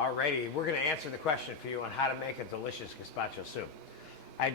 Alrighty, we're going to answer the question for you on how to make a delicious gazpacho soup. I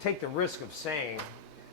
take the risk of saying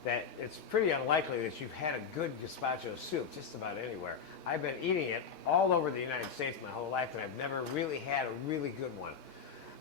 that it's pretty unlikely that you've had a good gazpacho soup just about anywhere. I've been eating it all over the United States my whole life, and I've never really had a really good one.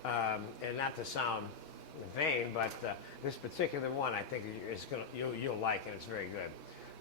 And not to sound vain, but this particular one I think you'll like, and it's very good.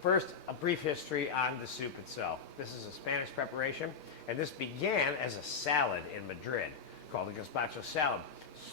First, a brief history on the soup itself. This is a Spanish preparation, and this began as a salad in Madrid called the Gazpacho salad.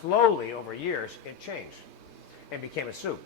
Slowly, over years, it changed and became a soup.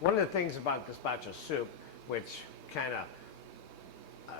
One of the things about Gazpacho soup, which kind of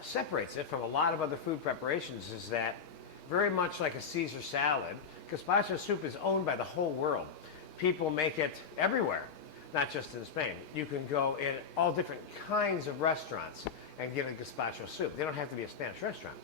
separates it from a lot of other food preparations, is that very much like a Caesar salad, Gazpacho soup is owned by the whole world. People make it everywhere, not just in Spain. You can go in all different kinds of restaurants and get a gazpacho soup. They don't have to be a Spanish restaurant.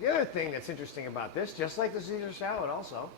The other thing that's interesting about this, just like the Caesar salad also,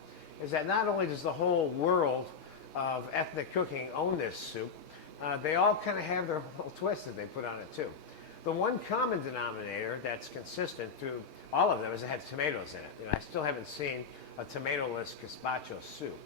is that not only does the whole world of ethnic cooking own this soup, they all kind of have their little twist that they put on it too. The one common denominator that's consistent through all of them is it has tomatoes in it. You know, I still haven't seen a tomato-less gazpacho soup.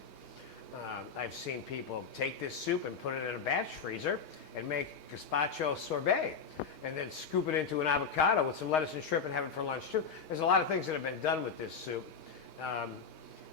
I've seen people take this soup and put it in a batch freezer and make gazpacho sorbet and then scoop it into an avocado with some lettuce and shrimp and have it for lunch too. There's a lot of things that have been done with this soup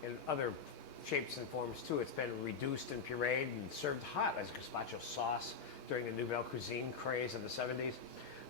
in other shapes and forms too. It's been reduced and pureed and served hot as gazpacho sauce during the Nouvelle Cuisine craze of the 70s.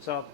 So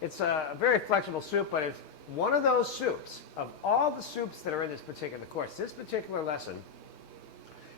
it's a very flexible soup, but it's one of those soups, of all the soups that are in this particular course, this particular lesson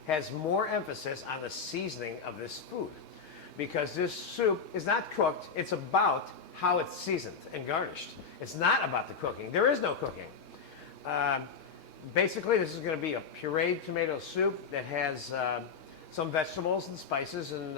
has more emphasis on the seasoning of this food, because this soup is not cooked, it's about how it's seasoned and garnished. It's not about the cooking. There is no cooking. Basically, this is going to be a pureed tomato soup that has some vegetables and spices and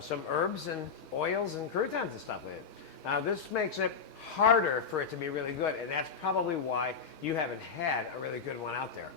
some herbs and oils and croutons and stuff in it. Now, this makes it harder for it to be really good, and that's probably why you haven't had a really good one out there.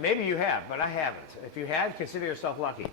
Maybe you have, but I haven't. If you had, consider yourself lucky.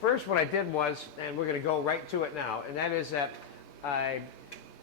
First, what I did was, and we're going to go right to it now, and that is that I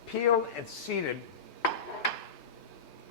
peeled and seeded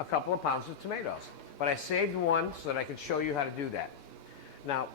a couple of pounds of tomatoes. But I saved one so that I could show you how to do that. Now,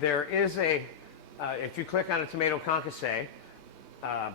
there is a, if you click on a tomato concasse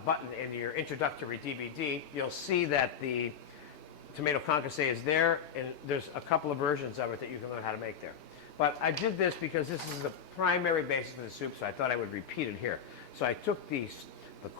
button in your introductory DVD, you'll see that the tomato concasse is there, and there's a couple of versions of it that you can learn how to make there. But I did this because this is the primary basis of the soup, so I thought I would repeat it here. So I took the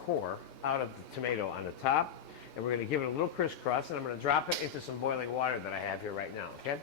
core out of the tomato on the top, and we're going to give it a little crisscross, and I'm going to drop it into some boiling water that I have here right now, okay?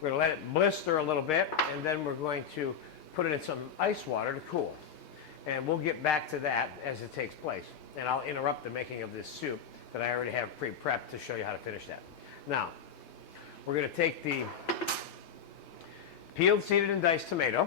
We're going to let it blister a little bit, and then we're going to put it in some ice water to cool. And we'll get back to that as it takes place. And I'll interrupt the making of this soup that I already have pre-prepped to show you how to finish that. Now, we're going to take the peeled, seeded, and diced tomato,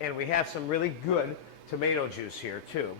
and we have some really good tomato juice here too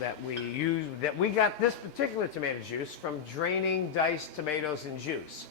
that we use. That we got this particular tomato juice from draining diced tomatoes in juice.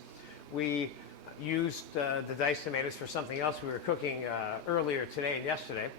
We used the diced tomatoes for something else we were cooking earlier today and yesterday,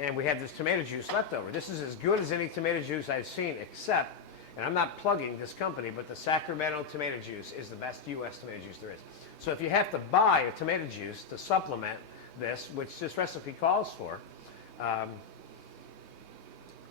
and we had this tomato juice left over. This is as good as any tomato juice I've seen, except, and I'm not plugging this company, but the Sacramento tomato juice is the best U.S. tomato juice there is. So if you have to buy a tomato juice to supplement this, which this recipe calls for,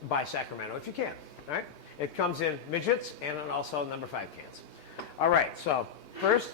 buy Sacramento if you can. All right? It comes in midgets and also number 5 cans. All right, so first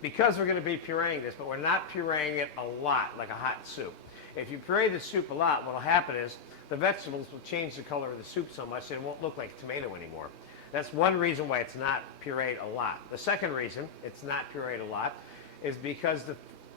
because we're going to be pureeing this, but we're not pureeing it a lot like a hot soup. If you puree the soup a lot, what will happen is the vegetables will change the color of the soup so much that it won't look like tomato anymore. That's one reason why it's not pureed a lot. The second reason it's not pureed a lot is because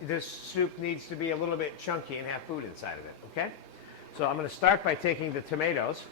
this soup needs to be a little bit chunky and have food inside of it, okay? So I'm going to start by taking the tomatoes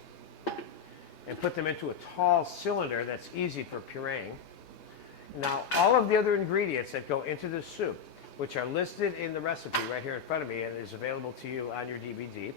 and put them into a tall cylinder that's easy for pureeing. Now, all of the other ingredients that go into this soup, which are listed in the recipe right here in front of me and is available to you on your DVD,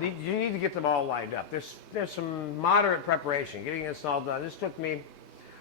you need to get them all lined up. There's some moderate preparation. Getting this all done, this took me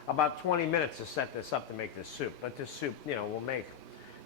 about 20 minutes to set this up to make this soup. But this soup, will make,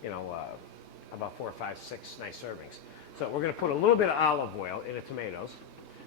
about 4, 5, 6 nice servings. So we're going to put a little bit of olive oil in the tomatoes.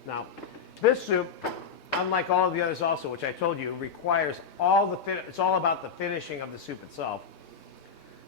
Now, this soup, unlike all of the others also, which I told you, requires all the it's all about the finishing of the soup itself.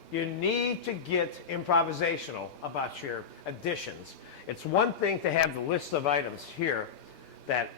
You need to get improvisational about your additions. It's one thing to have the list of items here that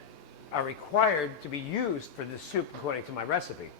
are required to be used for this soup according to my recipe.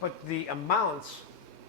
But the amounts,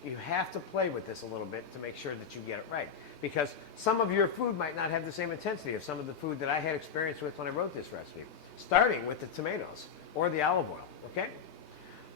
you have to play with this a little bit to make sure that you get it right. Because some of your food might not have the same intensity of some of the food that I had experience with when I wrote this recipe. Starting with the tomatoes or the olive oil, okay?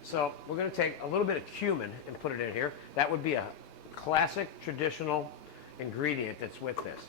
So we're going to take a little bit of cumin and put it in here. That would be a classic traditional ingredient that's with this.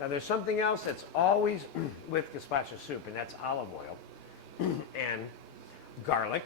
Now there's something else that's always with gazpacho soup, and that's olive oil and garlic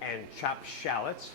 and chopped shallots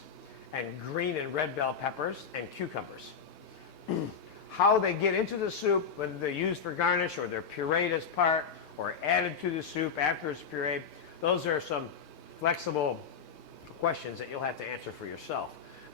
and green and red bell peppers and cucumbers. How they get into the soup, whether they're used for garnish or they're pureed as part or added to the soup after it's pureed, those are some flexible questions that you'll have to answer for yourself.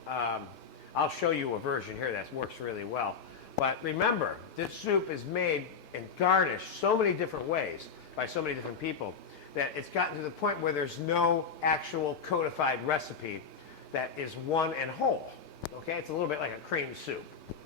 I'll show you a version here that works really well. But remember, this soup is made and garnished so many different ways by so many different people that it's gotten to the point where there's no actual codified recipe that is one and whole. Okay, it's a little bit like a cream soup.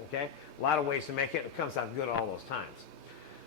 Okay, a lot of ways to make it. It comes out good all those times.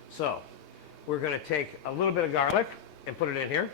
So we're going to take a little bit of garlic and put it in here.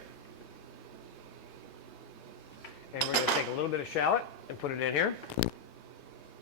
And we're going to take a little bit of shallot and put it in here.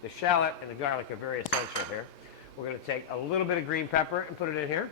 The shallot and the garlic are very essential here. We're going to take a little bit of green pepper and put it in here.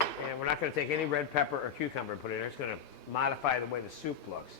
And we're not going to take any red pepper or cucumber and put it in here. It's going to modify the way the soup looks.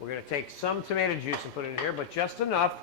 We're going to take some tomato juice and put it in here, but just enough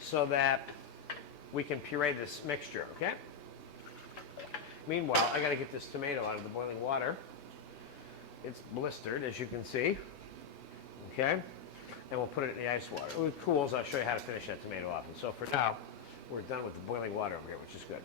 so that we can puree this mixture, okay? Meanwhile, I got to get this tomato out of the boiling water. It's blistered, as you can see. Okay? And we'll put it in the ice water. When it cools, I'll show you how to finish that tomato off. And so for now, we're done with the boiling water over here, which is good.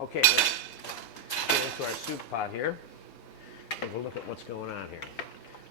Okay, let's get into our soup pot here. Take a look at what's going on here.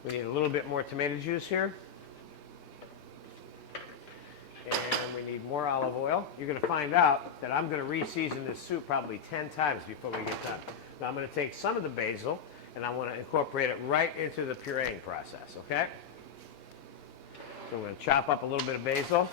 We need a little bit more tomato juice here. And we need more olive oil. You're going to find out that I'm going to re-season this soup probably 10 times before we get done. Now I'm going to take some of the basil and I want to incorporate it right into the pureeing process, okay? So we're going to chop up a little bit of basil.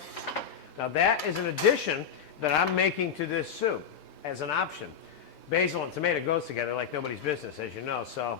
Now that is an addition that I'm making to this soup as an option. Basil and tomato goes together like nobody's business, as you know, so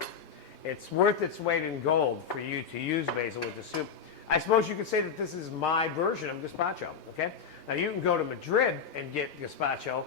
it's worth its weight in gold for you to use basil with the soup. I suppose you could say that this is my version of gazpacho, okay? Now you can go to Madrid and get gazpacho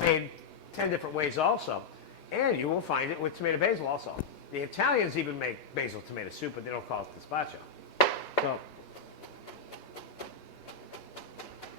made 10 different ways also, and you will find it with tomato basil also. The Italians even make basil tomato soup, but they don't call it gazpacho. So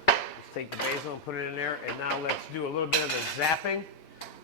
let's take the basil and put it in there, and now let's do a little bit of the zapping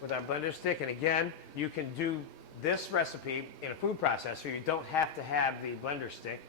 with our blender stick. And again, you can do this recipe in a food processor. You don't have to have the blender stick.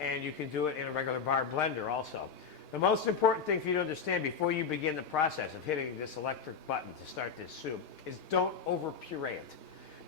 And you can do it in a regular bar blender also. The most important thing for you to understand before you begin the process of hitting this electric button to start this soup is don't over puree it,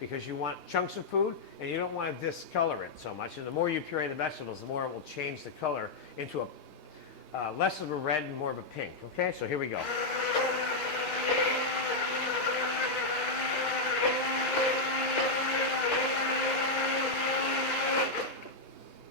because you want chunks of food and you don't want to discolor it so much. And the more you puree the vegetables, the more it will change the color into a less of a red and more of a pink. Okay, so here we go.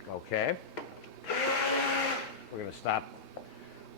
Okay, we're going to stop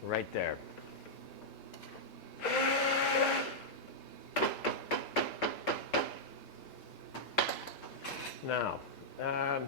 right there. Now, the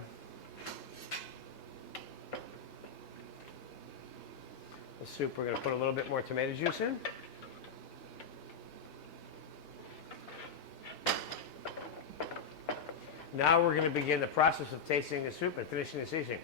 soup, we're going to put a little bit more tomato juice in. Now we're going to begin the process of tasting the soup and finishing the seasoning.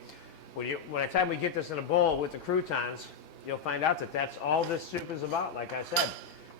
By the time we get this in a bowl with the croutons, you'll find out that that's all this soup is about, like I said,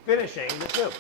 finishing the soup.